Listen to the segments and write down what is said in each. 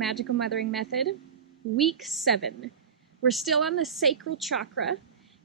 Magical Mothering Method, week 7. We're still on the Sacral Chakra,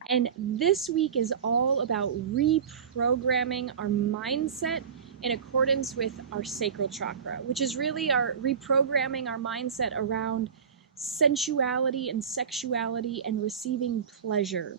and this week is all about reprogramming our mindset in accordance with our Sacral Chakra, which is really our reprogramming our mindset around sensuality and sexuality and receiving pleasure.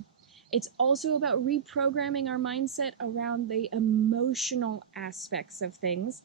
It's also about reprogramming our mindset around the emotional aspects of things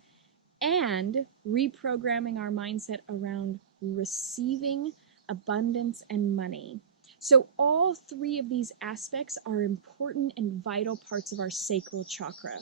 and reprogramming our mindset around receiving abundance and money. So all 3 of these aspects are important and vital parts of our sacral chakra.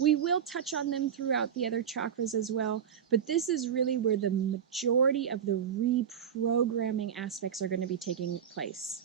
We will touch on them throughout the other chakras as well, but this is really where the majority of the reprogramming aspects are going to be taking place.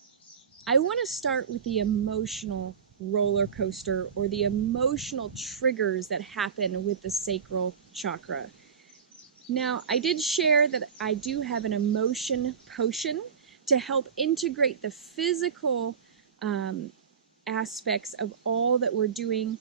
I want to start with the emotional roller coaster or the emotional triggers that happen with the sacral chakra. Now, I did share that I do have an emotion potion to help integrate the physical aspects of all that we're doing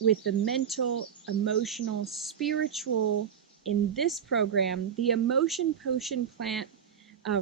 with the mental, emotional, spiritual in this program. The emotion potion plant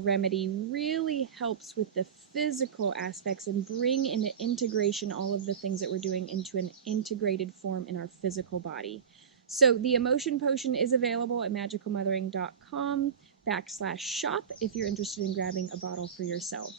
remedy really helps with the physical aspects and bring into integration all of the things that we're doing into an integrated form in our physical body. So the emotion potion is available at magicalmothering.com/shop if you're interested in grabbing a bottle for yourself.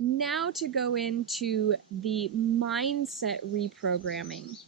Now to go into the mindset reprogramming.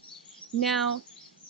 Now,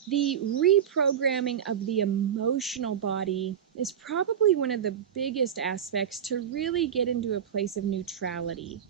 the reprogramming of the emotional body is probably one of the biggest aspects to really get into a place of neutrality.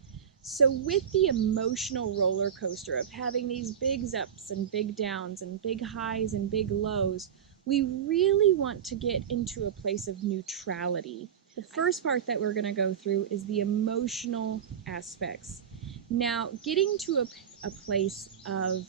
So with the emotional roller coaster of having these big ups and big downs and big highs and big lows, we really want to get into a place of neutrality. The first part that we're going to go through is the emotional aspects. Now, getting to a place of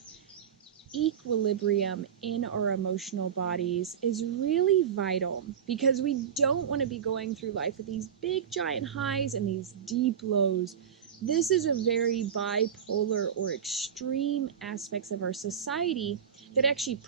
equilibrium in our emotional bodies is really vital because we don't want to be going through life with these big giant highs and these deep lows. This is a very bipolar or extreme aspects of our society that actually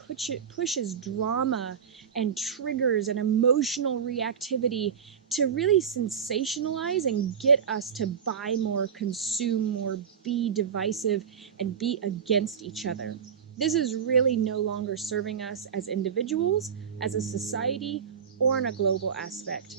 pushes drama and triggers and emotional reactivity to really sensationalize and get us to buy more, consume more, be divisive, and be against each other. This is really no longer serving us as individuals, as a society, or in a global aspect.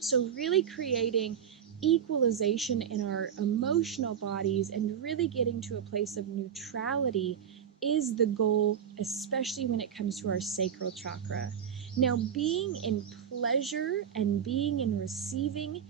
So really creating equalization in our emotional bodies and really getting to a place of neutrality is the goal, especially when it comes to our sacral chakra. Now, being in pleasure and being in receiving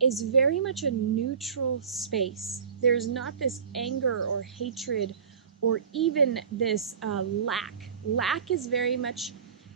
is very much a neutral space. There's not this anger or hatred or even this lack. Lack is very much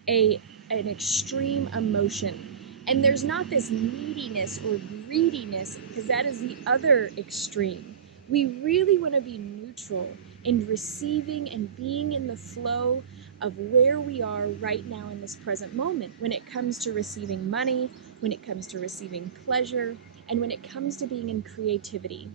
an extreme emotion. And there's not this neediness or greediness, because that is the other extreme. We really want to be neutral in receiving and being in the flow of where we are right now in this present moment when it comes to receiving money, when it comes to receiving pleasure, and when it comes to being in creativity.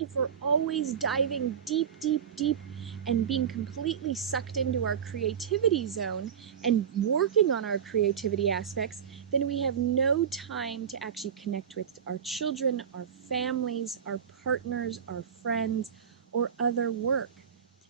If we're always diving deep, deep, deep and being completely sucked into our creativity zone and working on our creativity aspects, then we have no time to actually connect with our children, our families, our partners, our friends, or other work.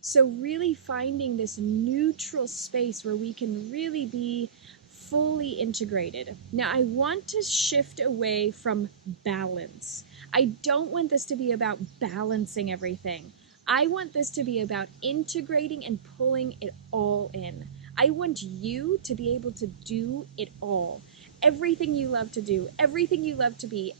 So really finding this neutral space where we can really be fully integrated. Now, I want to shift away from balance. I don't want this to be about balancing everything. I want this to be about integrating and pulling it all in. I want you to be able to do it all. Everything you love to do, everything you love to be,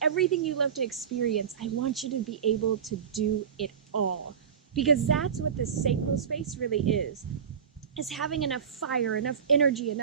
everything you love to experience, I want you to be able to do it all. Because that's what the sacral space really is having enough fire, enough energy,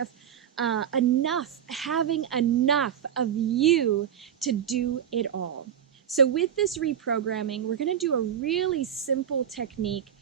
having enough of you to do it all. So with this reprogramming, we're going to do a really simple technique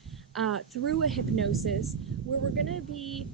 through a hypnosis where we're going to be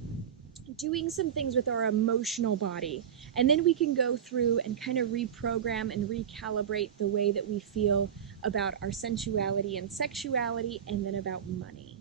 doing some things with our emotional body. And then we can go through and kind of reprogram and recalibrate the way that we feel about our sensuality and sexuality, and then about money.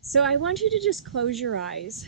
So I want you to just close your eyes,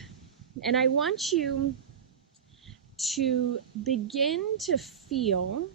and I want you to begin to feel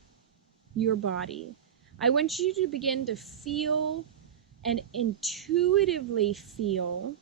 your body. I want you to begin to feel and intuitively feel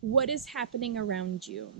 what is happening around you.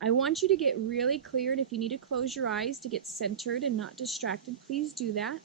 I want you to get really clear, and if you need to close your eyes to get centered and not distracted, please do that.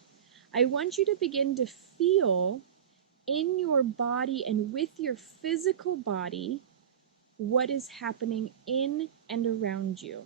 I want you to begin to feel in your body and with your physical body what is happening in and around you.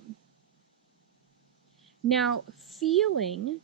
Now, feeling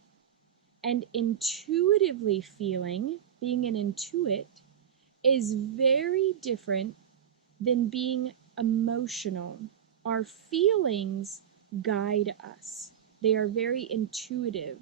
and intuitively feeling, being an intuit, is very different than being emotional. Our feelings guide us. They are very intuitive.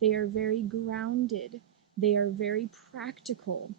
They are very grounded. They are very practical.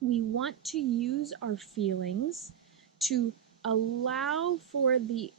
We want to use our feelings to allow for the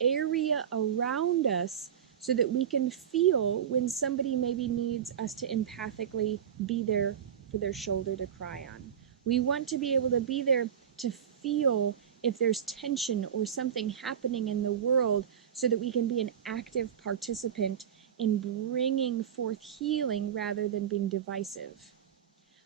area around us so that we can feel when somebody maybe needs us to empathically be there for their shoulder to cry on. We want to be able to be there to feel if there's tension or something happening in the world so that we can be an active participant in bringing forth healing rather than being divisive.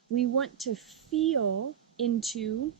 We want to feel into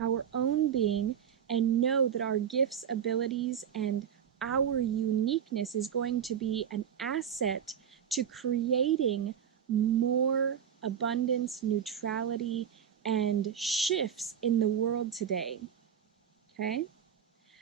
our own being and know that our gifts, abilities, and our uniqueness is going to be an asset to creating more abundance, neutrality, and shifts in the world today. Okay?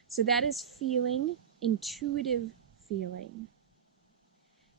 So that is feeling, intuitive feeling.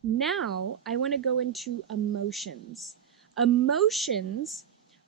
Now, I want to go into emotions. Emotions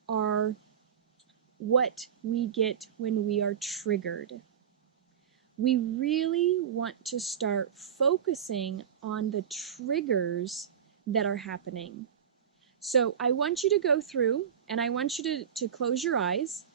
are what we get when we are triggered. We really want to start focusing on the triggers that are happening. So I want you to go through, and I want you to close your eyes,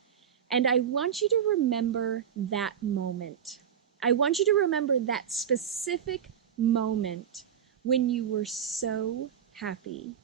and I want you to remember that moment. I want you to remember that specific moment when you were so happy.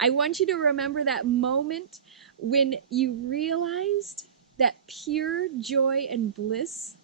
I want you to remember that moment when you realized that pure joy and bliss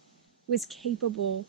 was capable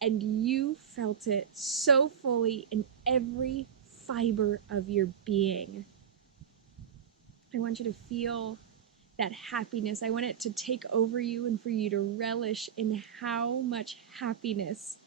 and you felt it so fully in every fiber of your being. I want you to feel that happiness. I want it to take over you and for you to relish in how much happiness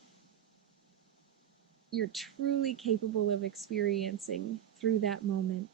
you're truly capable of experiencing through that moment.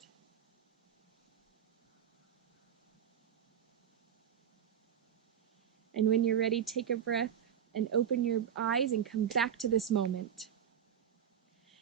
And when you're ready, take a breath and open your eyes and come back to this moment.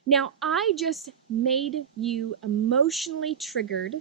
Now, I just made you emotionally triggered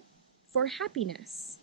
for happiness.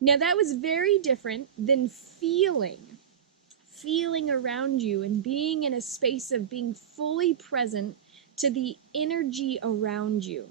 Now, that was very different than feeling around you and being in a space of being fully present to the energy around you.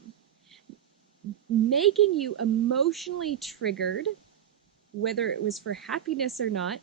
Making you emotionally triggered, whether it was for happiness or not,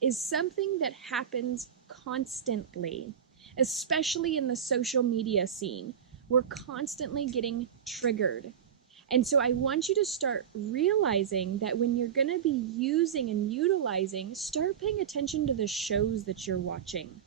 is something that happens constantly, especially in the social media scene. We're constantly getting triggered. And so I want you to start realizing that when you're going to be using and utilizing, start paying attention to the shows that you're watching.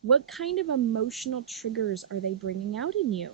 What kind of emotional triggers are they bringing out in you?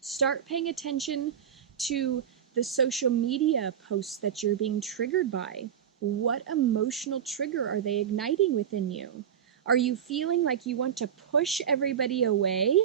Start paying attention to the social media posts that you're being triggered by. What emotional trigger are they igniting within you? Are you feeling like you want to push everybody away?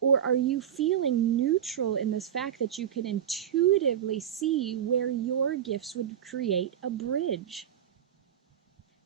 Or are you feeling neutral in this fact that you can intuitively see where your gifts would create a bridge?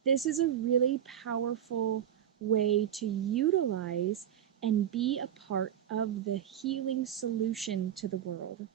This is a really powerful way to utilize and be a part of the healing solution to the world.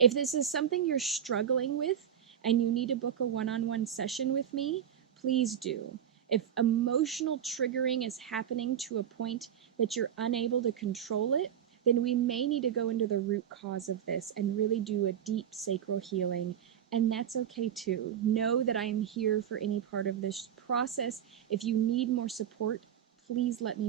If this is something you're struggling with and you need to book a one-on-one session with me, please do. If emotional triggering is happening to a point that you're unable to control it, then we may need to go into the root cause of this and really do a deep sacral healing. And that's okay too. Know that I am here for any part of this process. If you need more support, please let me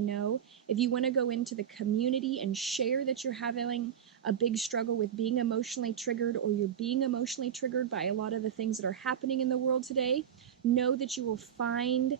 know. If you want to go into the community and share that you're having a big struggle with being emotionally triggered, or you're being emotionally triggered by a lot of the things that are happening in the world today, know that you will find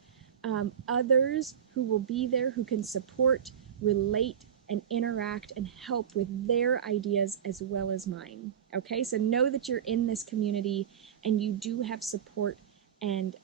others who will be there, who can support, relate, and interact and help with their ideas as well as mine. Okay, so know that you're in this community and you do have support and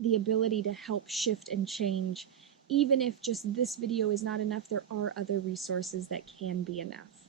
the ability to help shift and change. Even if just this video is not enough, there are other resources that can be enough.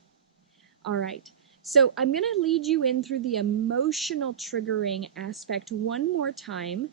All right, so I'm going to lead you in through the emotional triggering aspect one more time.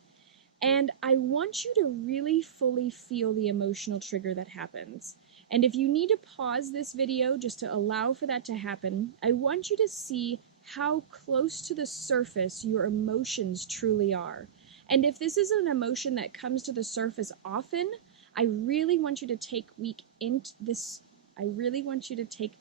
And I want you to really fully feel the emotional trigger that happens. And if you need to pause this video just to allow for that to happen, I want you to see how close to the surface your emotions truly are. And if this is an emotion that comes to the surface often, I really want you to take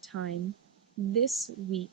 time this week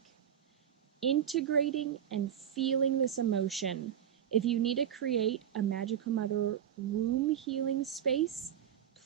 integrating and feeling this emotion. If you need to create a Magical Mother womb healing space,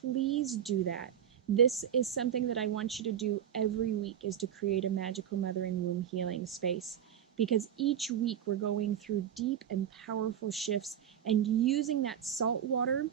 please do that. This is something that I want you to do every week, is to create a Magical Mother and womb healing space. Because each week we're going through deep and powerful shifts and using that salt water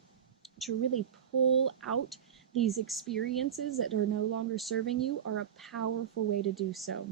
to really pull out these experiences that are no longer serving you are a powerful way to do so.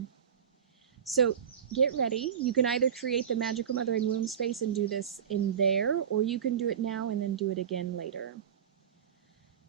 So get ready. You can either create the Magical Mother and womb space and do this in there, or you can do it now and then do it again later.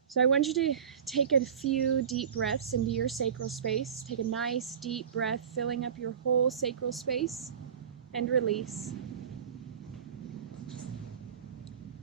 So I want you to take a few deep breaths into your sacral space. Take a nice deep breath, filling up your whole sacral space, and release.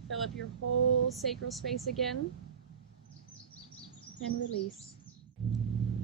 Fill up your whole sacral space again, and release.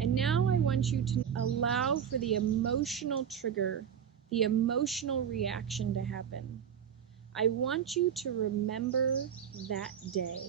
And now I want you to allow for the emotional trigger, the emotional reaction to happen. I want you to remember that day.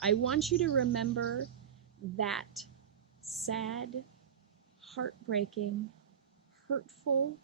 I want you to remember that sad, heartbreaking, hurtful,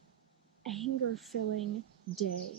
anger-filling day.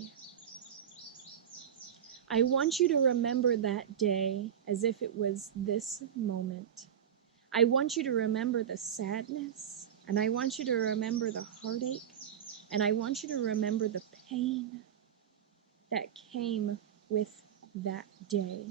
I want you to remember that day as if it was this moment. I want you to remember the sadness, and I want you to remember the heartache, and I want you to remember the pain that came with that day.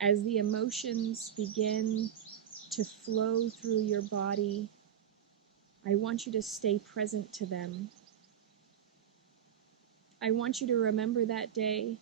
As the emotions begin to flow through your body, I want you to stay present to them. I want you to remember that day.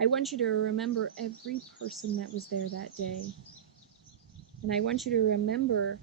I want you to remember every person that was there that day. And I want you to remember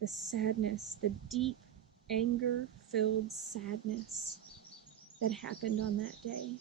the sadness, the deep, anger-filled sadness that happened on that day.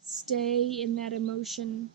Stay in that emotion.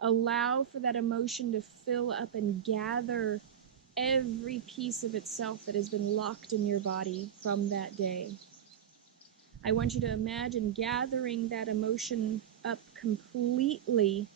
Allow for that emotion to fill up and gather every piece of itself that has been locked in your body from that day. I want you to imagine gathering that emotion up completely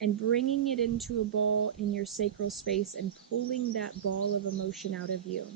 and bringing it into a ball in your sacral space and pulling that ball of emotion out of you.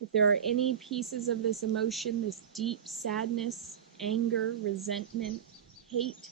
If there are any pieces of this emotion, this deep sadness, anger, resentment, hate,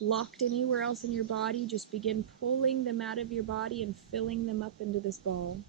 locked anywhere else in your body, just begin pulling them out of your body and filling them up into this ball.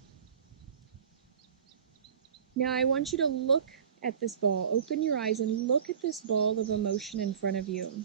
Now I want you to look at this ball. Open your eyes and look at this ball of emotion in front of you.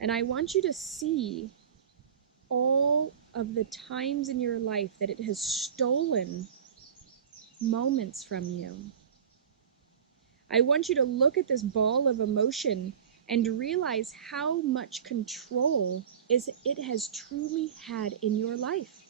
And I want you to see all of the times in your life that it has stolen moments from you. I want you to look at this ball of emotion and realize how much control it has truly had in your life.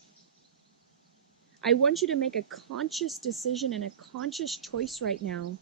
I want you to make a conscious decision and a conscious choice right now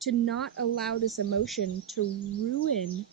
to not allow this emotion to ruin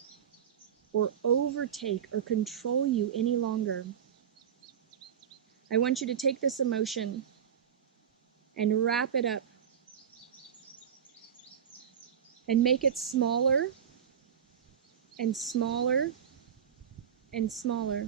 or overtake or control you any longer. I want you to take this emotion and wrap it up and make it smaller and smaller and smaller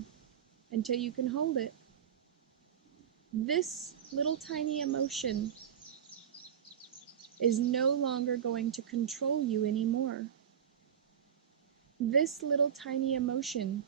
until you can hold it. This little tiny emotion is no longer going to control you anymore. This little tiny emotion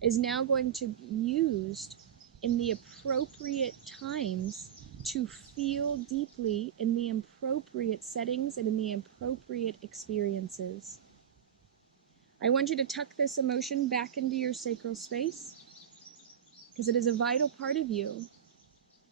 is now going to be used in the appropriate times to feel deeply in the appropriate settings and in the appropriate experiences. I want you to tuck this emotion back into your sacral space because it is a vital part of you,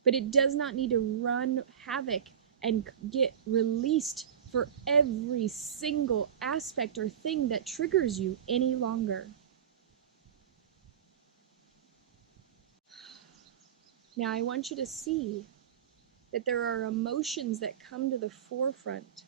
but it does not need to run havoc and get released for every single aspect or thing that triggers you any longer. Now I want you to see that there are emotions that come to the forefront.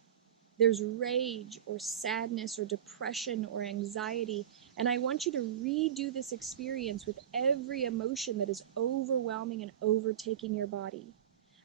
There's rage or sadness or depression or anxiety, and I want you to redo this experience with every emotion that is overwhelming and overtaking your body.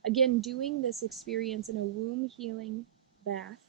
Again, doing this experience in a womb healing bath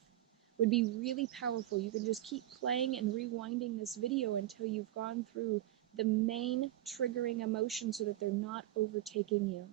would be really powerful. You can just keep playing and rewinding this video until you've gone through the main triggering emotions so that they're not overtaking you.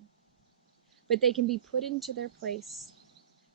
But they can be put into their place,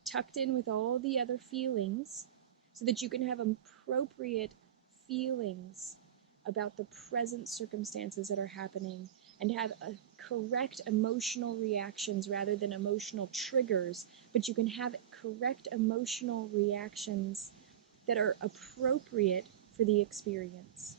tucked in with all the other feelings, so that you can have appropriate feelings about the present circumstances that are happening and have a correct emotional reactions rather than emotional triggers, but you can have correct emotional reactions that are appropriate for the experience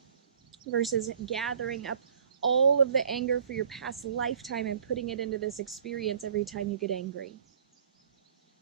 versus gathering up all of the anger for your past lifetime and putting it into this experience every time you get angry.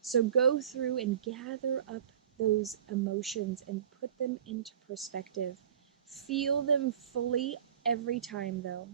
So go through and gather up those emotions and put them into perspective. Feel them fully every time, though.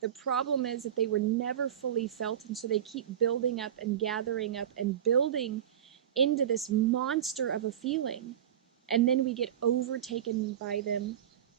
The problem is that they were never fully felt, and so they keep building up and gathering up and building into this monster of a feeling. And then we get overtaken by them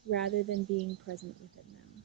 rather than being present within them.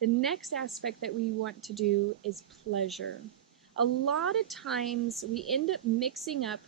The next aspect that we want to do is pleasure. A lot of times we end up mixing up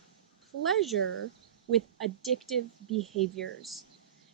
pleasure with addictive behaviors.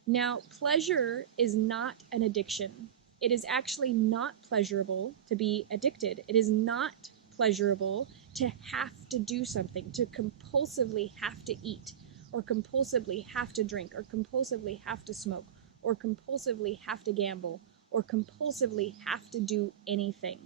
Now, pleasure is not an addiction. It is actually not pleasurable to be addicted. It is not pleasurable to have to do something, to compulsively have to eat, or compulsively have to drink, or compulsively have to smoke, or compulsively have to gamble, or compulsively have to do anything.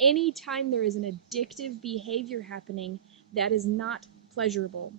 Anytime there is an addictive behavior happening, that is not pleasurable.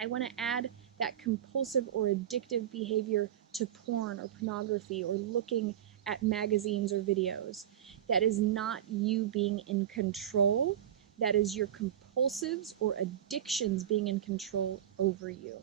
I want to add that compulsive or addictive behavior to porn or pornography or looking at magazines or videos. That is not you being in control. That is your compulsives or addictions being in control over you.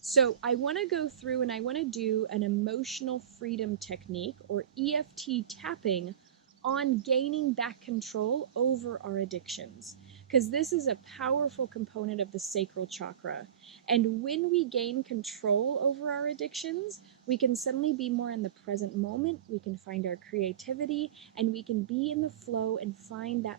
So I want to go through and I want to do an emotional freedom technique or EFT tapping on gaining back control over our addictions, because this is a powerful component of the sacral chakra. And when we gain control over our addictions, we can suddenly be more in the present moment, we can find our creativity, and we can be in the flow and find that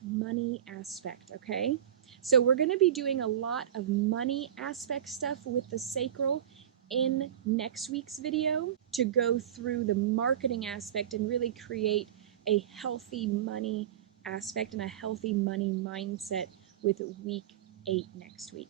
money aspect, okay? So we're going to be doing a lot of money aspect stuff with the sacral in next week's video to go through the marketing aspect and really create a healthy money aspect and a healthy money mindset with week 8 next week.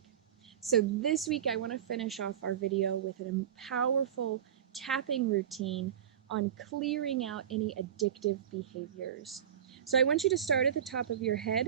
So this week I want to finish off our video with a powerful tapping routine on clearing out any addictive behaviors. So I want you to start at the top of your head,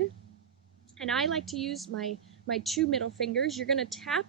and I like to use my 2 middle fingers. You're going to tap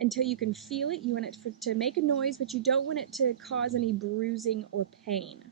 until you can feel it. You want it to make a noise, but you don't want it to cause any bruising or pain.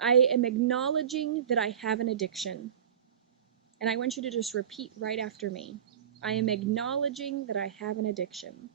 I am acknowledging that I have an addiction. And I want you to just repeat right after me. I am acknowledging that I have an addiction.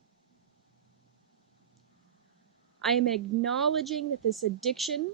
I am acknowledging that this addiction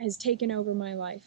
has taken over my life.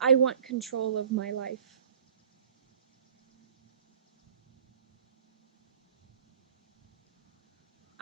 I want control of my life.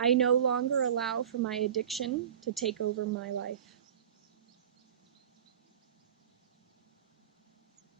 I no longer allow for my addiction to take over my life.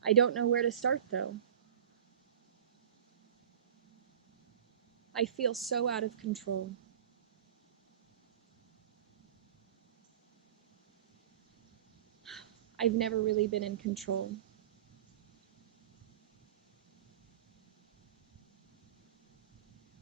I don't know where to start, though. I feel so out of control. I've never really been in control.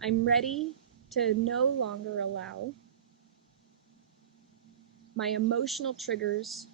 I'm ready to no longer allow my emotional triggers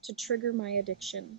to trigger my addiction.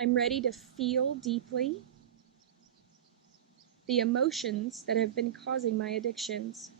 I'm ready to feel deeply the emotions that have been causing my addictions.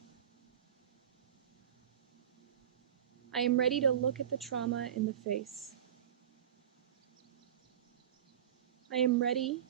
I am ready to look at the trauma in the face. I am ready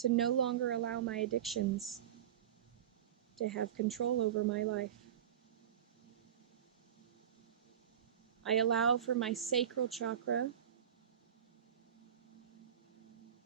to no longer allow my addictions to have control over my life. I allow for my sacral chakra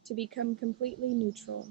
to become completely neutral.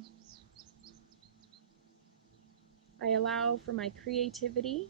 I allow for my creativity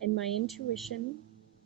and my intuition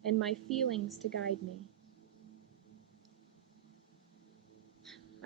and my feelings to guide me.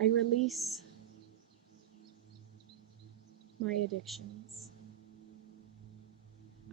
I release my addictions.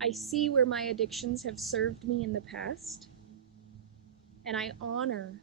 I see where my addictions have served me in the past, and I honor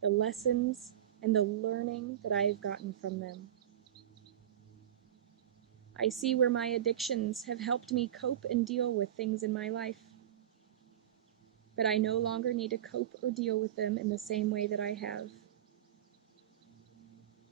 the lessons and the learning that I have gotten from them. I see where my addictions have helped me cope and deal with things in my life, but I no longer need to cope or deal with them in the same way that I have.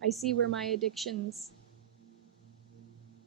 I see where my addictions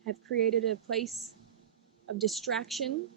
have created a place of distraction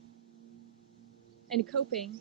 and coping.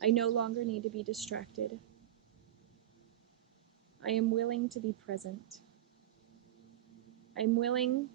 I no longer need to be distracted. I am willing to be present. I'm willing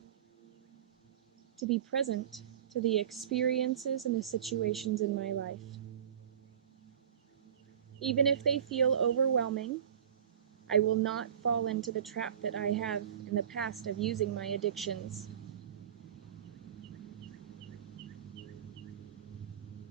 to be present to the experiences and the situations in my life. Even if they feel overwhelming, I will not fall into the trap that I have in the past of using my addictions.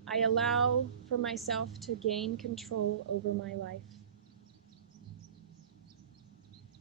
I allow for myself to gain control over my life.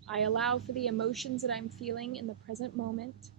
I allow for the emotions that I'm feeling in the present moment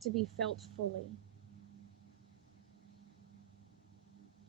to be felt fully.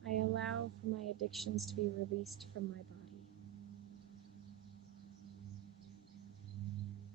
I allow for my addictions to be released from my body.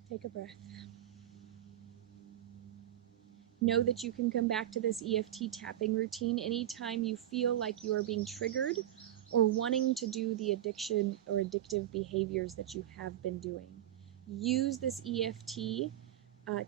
Take a breath. Know that you can come back to this EFT tapping routine anytime you feel like you are being triggered or wanting to do the addiction or addictive behaviors that you have been doing. Use this EFT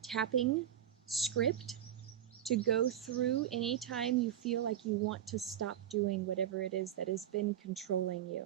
tapping script to go through anytime you feel like you want to stop doing whatever it is that has been controlling you.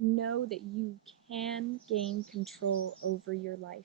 Know that you can gain control over your life.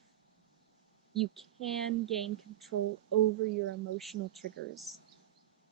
You can gain control over your emotional triggers.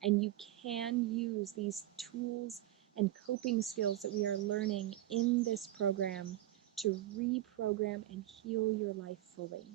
And you can use these tools and coping skills that we are learning in this program to reprogram and heal your life fully.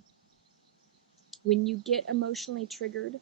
When you get emotionally triggered,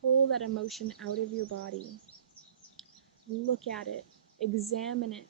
pull that emotion out of your body. Look at it, examine it,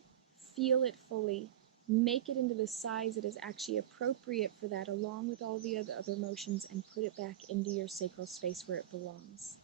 feel it fully, make it into the size that is actually appropriate for that, along with all the other emotions, and put it back into your sacral space where it belongs.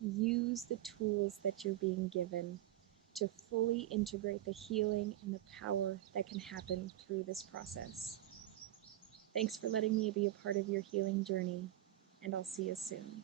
Use the tools that you're being given to fully integrate the healing and the power that can happen through this process. Thanks for letting me be a part of your healing journey, and I'll see you soon.